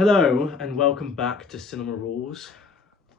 Hello and welcome back to Cinema Rules.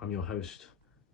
I'm your host,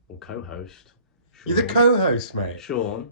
or co-host, Sean. You're the co-host, mate. Sean.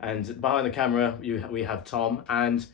And behind the camera, we have Tom, and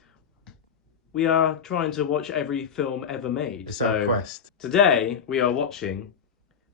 we are trying to watch every film ever made. It's our quest. Today, we are watching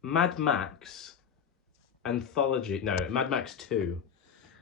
Mad Max Anthology. No, Mad Max 2.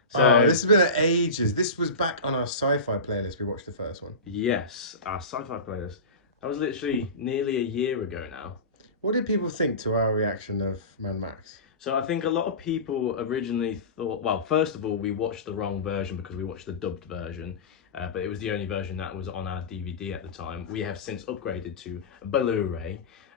So, this has been ages. This was back on our sci-fi playlist. We watched the first one. Yes, our sci-fi playlist. That was literally nearly a year ago now. What did people think to our reaction of Mad Max? So I think a lot of people originally thought, well, first of all, we watched the wrong version because we watched the dubbed version, but it was the only version that was on our DVD at the time. We have since upgraded to Blu-ray,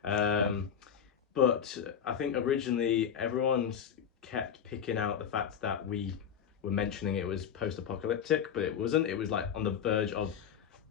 but I think originally everyone's kept picking out the fact that we were mentioning it was post-apocalyptic, but it wasn't. It was like on the verge of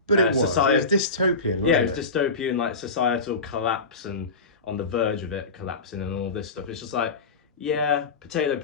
But it was dystopian, wasn't yeah, it was dystopian, like societal collapse and on the verge of it collapsing and all this stuff. It's just like, yeah, potato.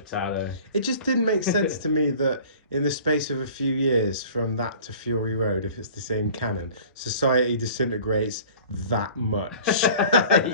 It just didn't make sense to me that in the space of a few years from that to Fury Road, if it's the same canon, society disintegrates that much.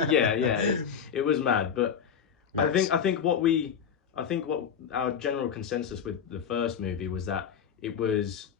yeah, it was mad. But Nice. I think what our general consensus with the first movie was that it was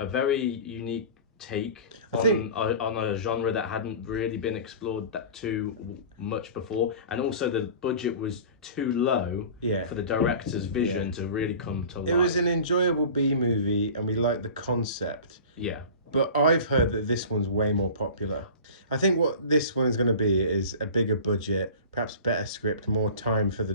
a very unique take on a genre that hadn't really been explored that too much before, and also the budget was too low for the director's vision to really come to life. It was an enjoyable B movie, and we liked the concept. Yeah. But I've heard that this one's way more popular. I think what this one is going to be is a bigger budget, perhaps better script, more time for the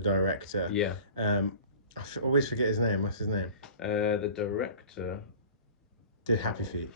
director. Yeah. I always forget his name. What's his name? The director did Happy Feet.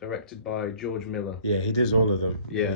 Directed by George Miller. Yeah, he does all of them. Yeah,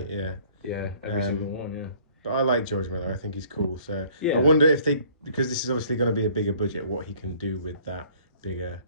yeah, every single one. Yeah. But I like George Miller. I think he's cool. So yeah. I wonder if because this is obviously going to be a bigger budget, what he can do with that bigger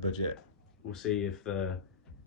budget. We'll see if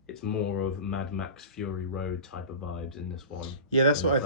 it's more of Mad Max Fury Road type of vibes in this one. Yeah, that's what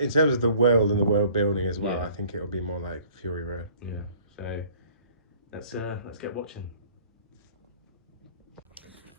in terms of the world and the world building as well. I think it'll be more like Fury Road. Yeah. So let's get watching.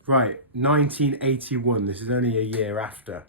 Right, 1981. This is only a year after.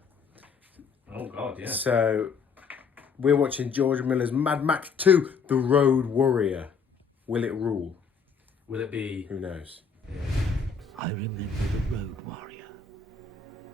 Oh God, yeah. So we're watching George Miller's Mad Max 2: The Road Warrior. Will it rule? Will it be? Who knows? I remember the Road Warrior,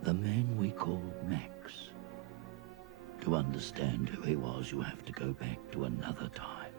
the man we called Max. To understand who he was, you have to go back to another time.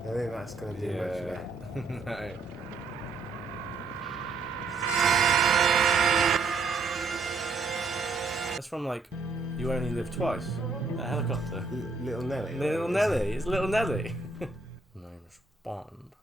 I think that's going to do much of that. No. That's from like You Only Live Twice. A helicopter. Little Nelly. Little Nelly. It's Little Nelly. Name's Bond.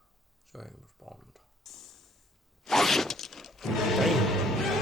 James Bond.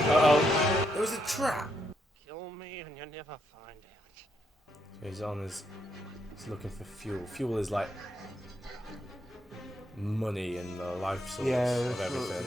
Uh-oh. It was a trap. Kill me and you'll never find out. So he's looking for fuel. Fuel is like money and the life source of everything.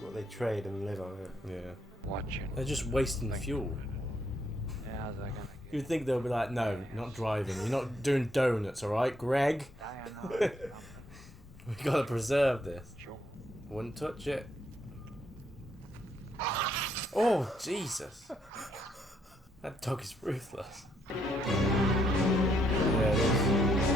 What they trade and live on it. Yeah. Watch it. They're just wasting fuel. How's that gonna get? You'd think they'll be like, no, you're not driving. You're not doing donuts, alright, Greg? We gotta preserve this. Wouldn't touch it. Oh, Jesus. That dog is ruthless. Yeah, it is.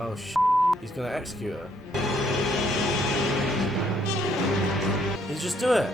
Oh, he's gonna execute her. He's just do it.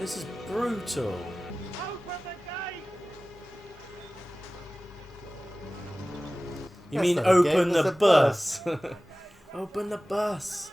This is brutal. Open the gate! You mean open the bus? Open the bus.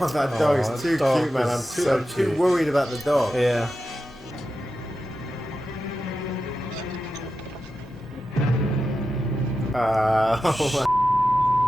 Oh, that dog is too cute, man. I'm too worried about the dog. Yeah.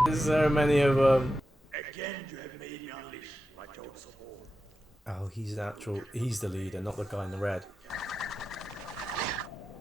There's so many of them. Again, you have made me unleash my jaws of war. Oh, he's the leader, not the guy in the red.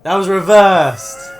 That was reversed!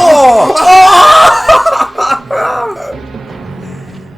Oh!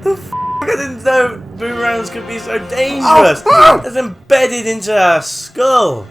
The f*** I didn't know. boomerangs could be so dangerous. It's embedded into her skull.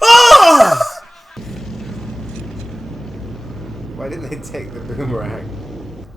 Oh! Why didn't they take the boomerang?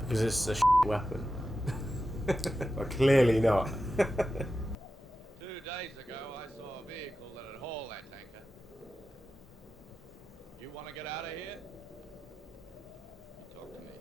Because it's a weapon. Well, clearly not. 2 days ago, I saw a vehicle that had hauled that tanker. You want to get out of here? Talk to me.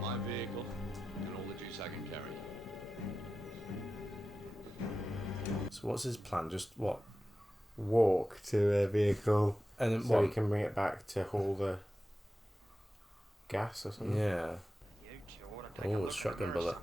My vehicle and all the juice I can carry. So what's his plan? Just what? Walk to a vehicle And then so what? he can bring it back to haul the gas or something. Yeah. Oh, shotgun bullet.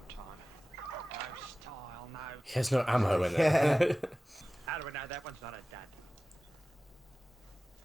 He has no ammo in it. How do we know that one's not a dud?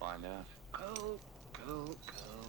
Find out. Cool, cool, cool.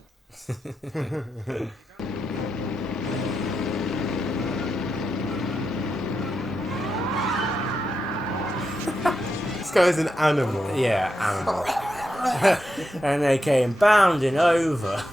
This guy's an animal. Yeah, animal. And they came bounding over.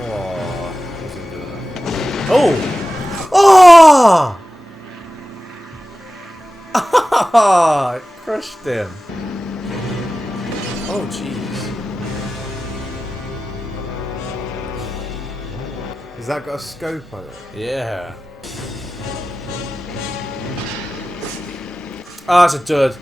Oh, wasn't good enough. Oh! Oh! Oh! It crushed him. Oh, jeez. Has that got a scope on it? Yeah. Oh, it's a dud.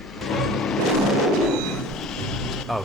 Oh,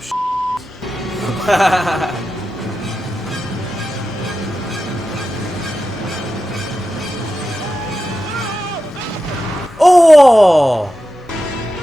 Oh!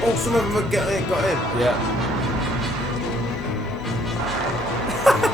Oh, some of them have got in. Yeah.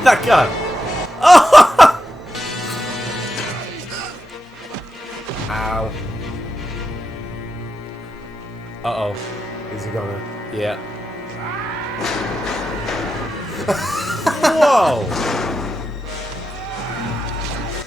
That guy. Oh! Ow. Uh-oh. Is he gonna? Yeah. Whoa!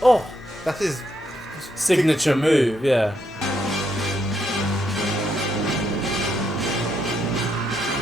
Oh! That's his. Signature move, yeah.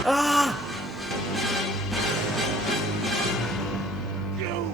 Ah! You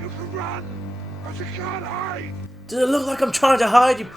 can run, but you can't hide. Does it look like I'm trying to hide you?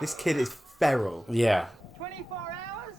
This kid is feral. Yeah. 24 hours?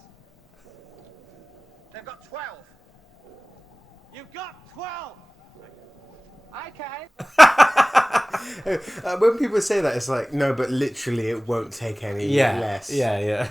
They've got 12. You've got 12. Okay. When people say that, it's like, no, but literally it won't take any less. Yeah, yeah.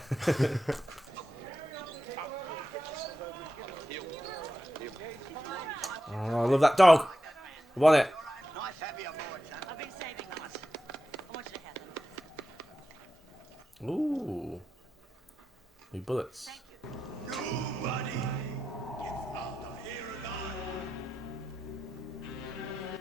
Oh, I love that dog. I want it. Nice to have you aboard, son. I've been saving us. I want you to have them. Ooh. New bullets. Nobody gets out of here alive.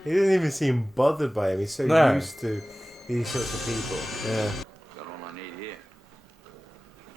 He doesn't even seem bothered by him. He's so No. used to these sorts of people. Yeah. Got all I need here.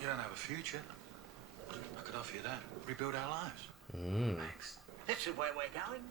You don't have a future. I could offer you that. Rebuild our lives. Thanks. This is where we're going.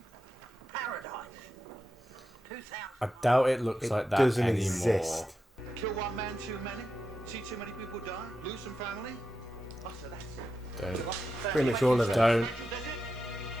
Paradise. 2000. I doubt it looks like that Doesn't anymore. exist. Kill one man too many. See too many people die. Lose some family. What's the lesson? Don't. Pretty much all of it. Don't.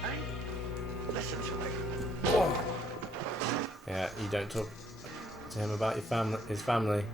Hey? Listen to me. Yeah, you don't talk to him about your family. His family.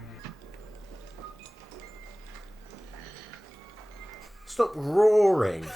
Stop roaring.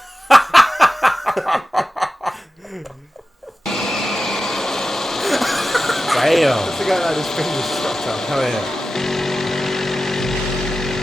Damn. What's the guy that had his fingers chopped off? Oh yeah.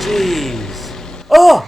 Jeez. Oh.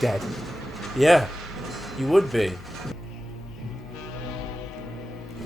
Dead. Yeah. You would be.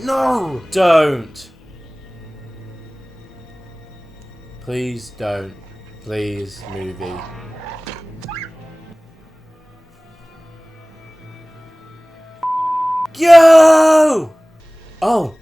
No! Don't. Please don't. Please, movie. Go! Oh.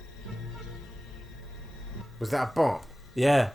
Was that a bomb? Yeah.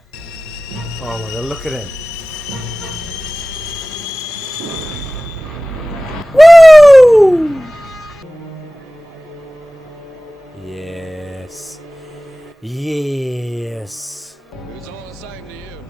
Oh my god, look at him. Woo! Yes. Yes. It's all the same to you.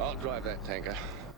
I'll drive that tanker.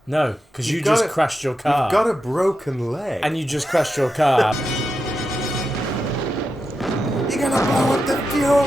No, because you You've just got a- crashed your car. You've got a broken leg. And you just crashed your car. You're gonna blow up the fuel!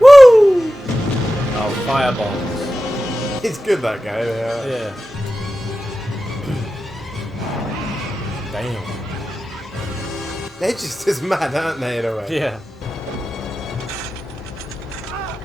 Woo! Oh, firebombs. It's good, that guy. Yeah. Yeah. Damn. They're just as mad, aren't they, in a way? Yeah.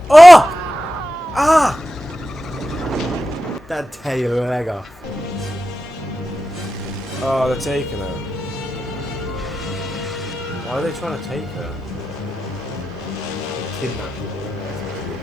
Oh! Ah! That'd tear your leg off. Oh, they're taking her. Why are they trying to take her? Kidnap people, isn't it?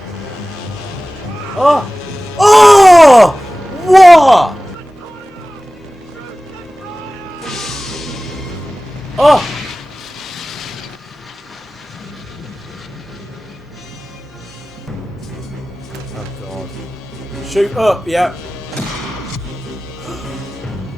Oh! Oh! What? Oh! Oh God! Shoot up! Yeah.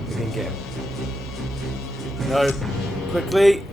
We didn't get him. No. Quickly.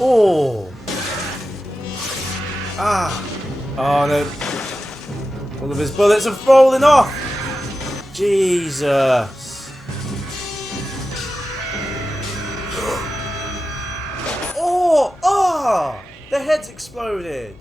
Oh. Ah. Oh no. All of his bullets are falling off. Jesus. Oh. Oh. The head's exploded.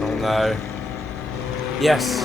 Oh no. Yes.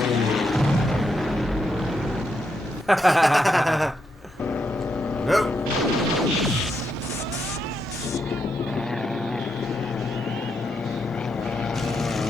No!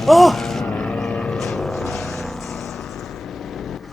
Oh!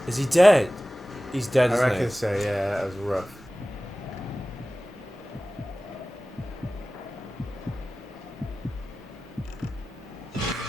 Is he dead? He's dead, I isn't reckon he? so, yeah, that was rough.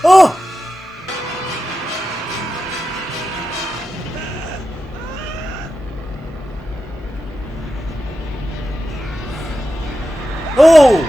Oh! Oh!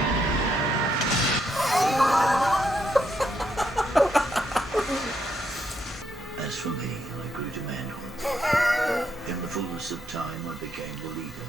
As for me, I grew to manhood. In the fullness of time, I became the leader,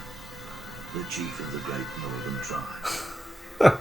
the chief of the great northern tribe,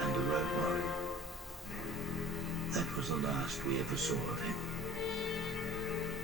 and a road warrior. That was the last we ever saw of him.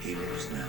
He lives now,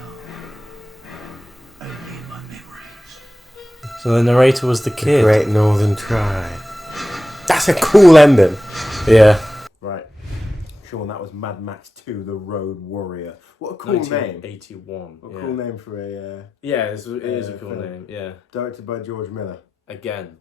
only in my memories. So the narrator was the kid. Great Northern Tribe. That's a cool ending. Yeah. Right. Sean, that was Mad Max 2, The Road Warrior. What a cool name. 1981. What a cool name for a... Yeah, it is a cool film. name. Yeah. Directed by George Miller. Again,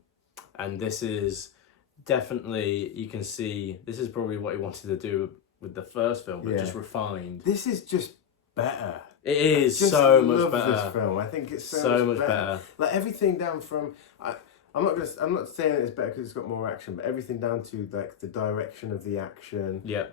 and this is definitely, you can see this is probably what he wanted to do with the first film, but just refined. This is just better. It is I just so love much better. This film. I think it's So much better. Like everything down from I'm not saying it's better because it's got more action, but everything down to like the direction of the action. Yeah.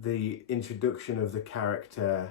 The introduction of the character,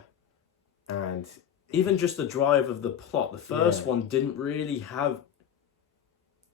and Even just the drive of the plot. The first one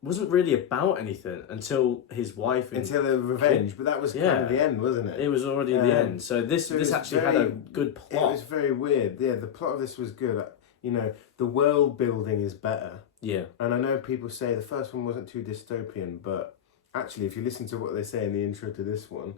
wasn't really about anything until his wife until the revenge, but that was kind of the end, wasn't it? It was already the end. So this actually had a good plot. It was very weird. Yeah, the plot of this was good. You know, the world building is better. Yeah. And I know people say the first one wasn't too dystopian, but actually, if you listen to what they say in the intro to this one,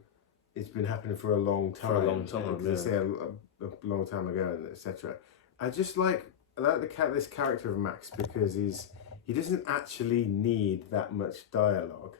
it's been happening for a long time. For a long time, They say a long time ago, etc. I like this character of Max because he doesn't actually need that much dialogue.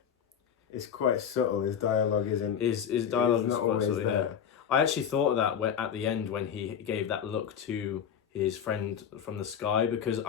It's quite subtle. His dialogue isn't. His dialogue is not quite always subtle, there. yeah. I actually thought of that at the end when he gave that look to his friend from the sky, because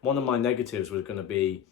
one of my negatives was going to be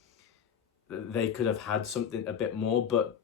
they could have had something a bit more, but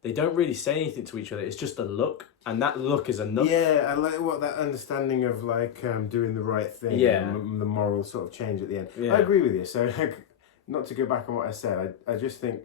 they don't really say anything to each other. It's just a look, and that look is enough. Yeah, I like that understanding of like doing the right thing. Yeah. And the moral sort of change at the end. Yeah. I agree with you. So like, not to go back on what I said, I just think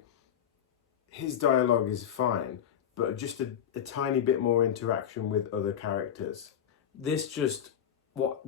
his dialogue is fine, but just a tiny bit more interaction with other characters. This just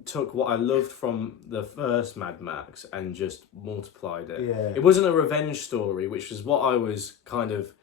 took what I loved from the first Mad Max and just multiplied it. Yeah. It wasn't a revenge story, which was what I was kind of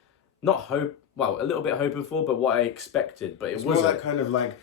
a little bit hoping for, but what I expected. But it It's wasn't more that kind of like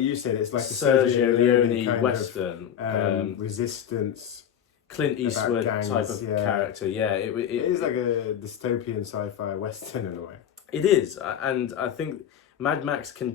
you said, it's like a Sergio Leone kind western, of, resistance. Clint Eastwood gangs, type of character. Yeah, It is like a dystopian sci-fi western in a way. It is, and I think Mad Max can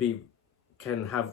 have,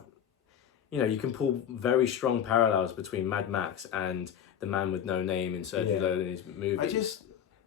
you can pull very strong parallels between Mad Max and The Man with No Name in Sergio Leone's movies.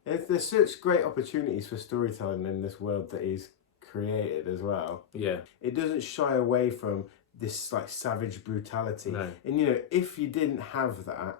There's such great opportunities for storytelling in this world that he's created as well. Yeah. It doesn't shy away from this like savage brutality. No. And if you didn't have that,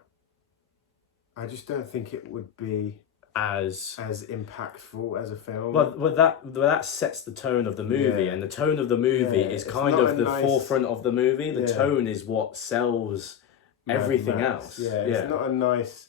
I just don't think it would be as impactful as a film. Well, that sets the tone of the movie, and the tone of the movie is kind of the forefront of the movie. The tone is what sells everything else. Yeah, it's not a nice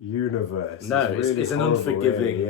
universe. No, it's an unforgiving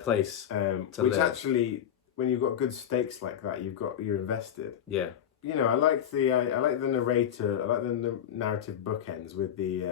place. Which live. Actually, when you've got good stakes like that, you're invested. Yeah. I like the narrator. I like the narrative bookends with the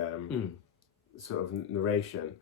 sort of narration.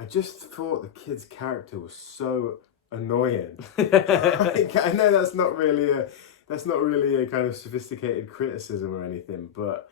I just thought the kid's character was so annoying. I know that's not really a kind of sophisticated criticism or anything, but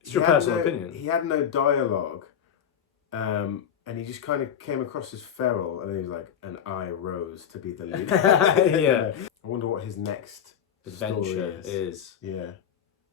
it's your personal opinion. He had no dialogue, and he just kind of came across as feral, and then he was like, "And I rose to be the lead." Yeah. I wonder what his next adventure is. Yeah.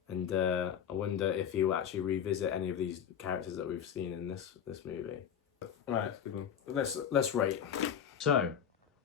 And I wonder if he will actually revisit any of these characters that we've seen in this movie. Right, good one. Let's rate. So,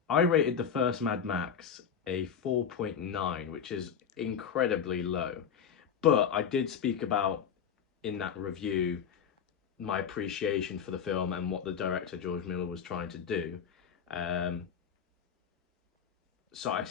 I rated the first Mad Max a 4.9, which is incredibly low. But I did speak about in that review my appreciation for the film and what the director George Miller was trying to do. So I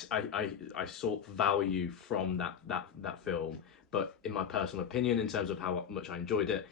sought value from that film, but in my personal opinion, in terms of how much I enjoyed it,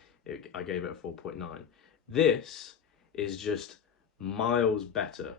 I gave it a 4.9. This is just miles better.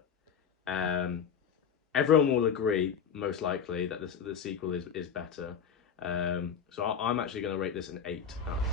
Everyone will agree, most likely, that the sequel is better. So I'm actually going to rate this an 8 out of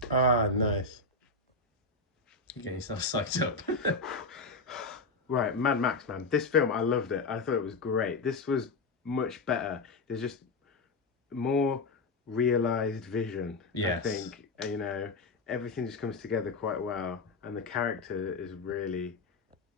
10. Ah, nice. Again, you sound psyched up. Right, Mad Max, man. This film, I loved it. I thought it was great. This was much better. There's just more realised vision, yes. I think. Everything just comes together quite well, and the character is really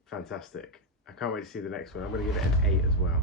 fantastic. I can't wait to see the next one. I'm going to give it an 8 as well.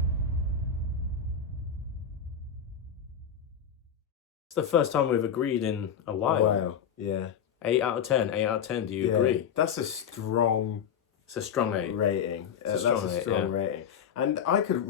It's the first time we've agreed in a while. Yeah. 8 out of 10. 8 out of 10. Do you agree? That's a strong. It's a strong 8 rating. That's a strong rating. And I could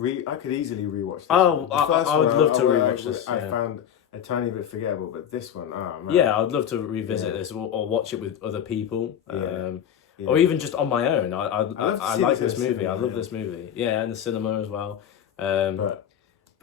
easily rewatch this. Oh, I would love to rewatch this. I found a tiny bit forgettable, but this one, oh man. Yeah, I'd love to revisit this or watch it with other people. Or even just on my own. I like this movie. I love this movie. Yeah, in the cinema as well. But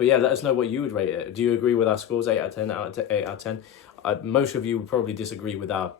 yeah, let us know what you would rate it. Do you agree with our scores? 8 out of 10, 8 out of 10. Most of you would probably disagree with our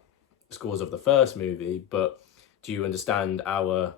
scores of the first movie, but do you understand our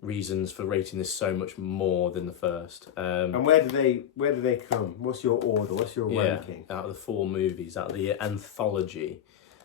reasons for rating this so much more than the first? And where do they come? What's your order? What's your ranking? Out of the 4 movies, out of the anthology.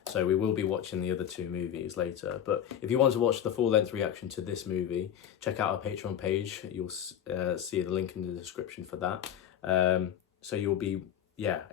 So we will be watching the other 2 movies later. But if you want to watch the full-length reaction to this movie, check out our Patreon page. You'll see the link in the description for that. So you'll be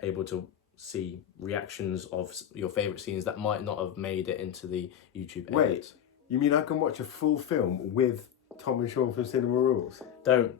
able to see reactions of your favourite scenes that might not have made it into the YouTube edit. Wait, you mean I can watch a full film with Tom and Sean from Cinema Rules? Don't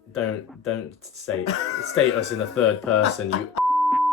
state us in the third person, you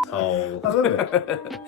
asshole. I love it.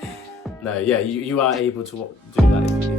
No, yeah, you are able to do that if you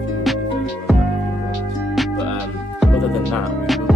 want. But other than that, we will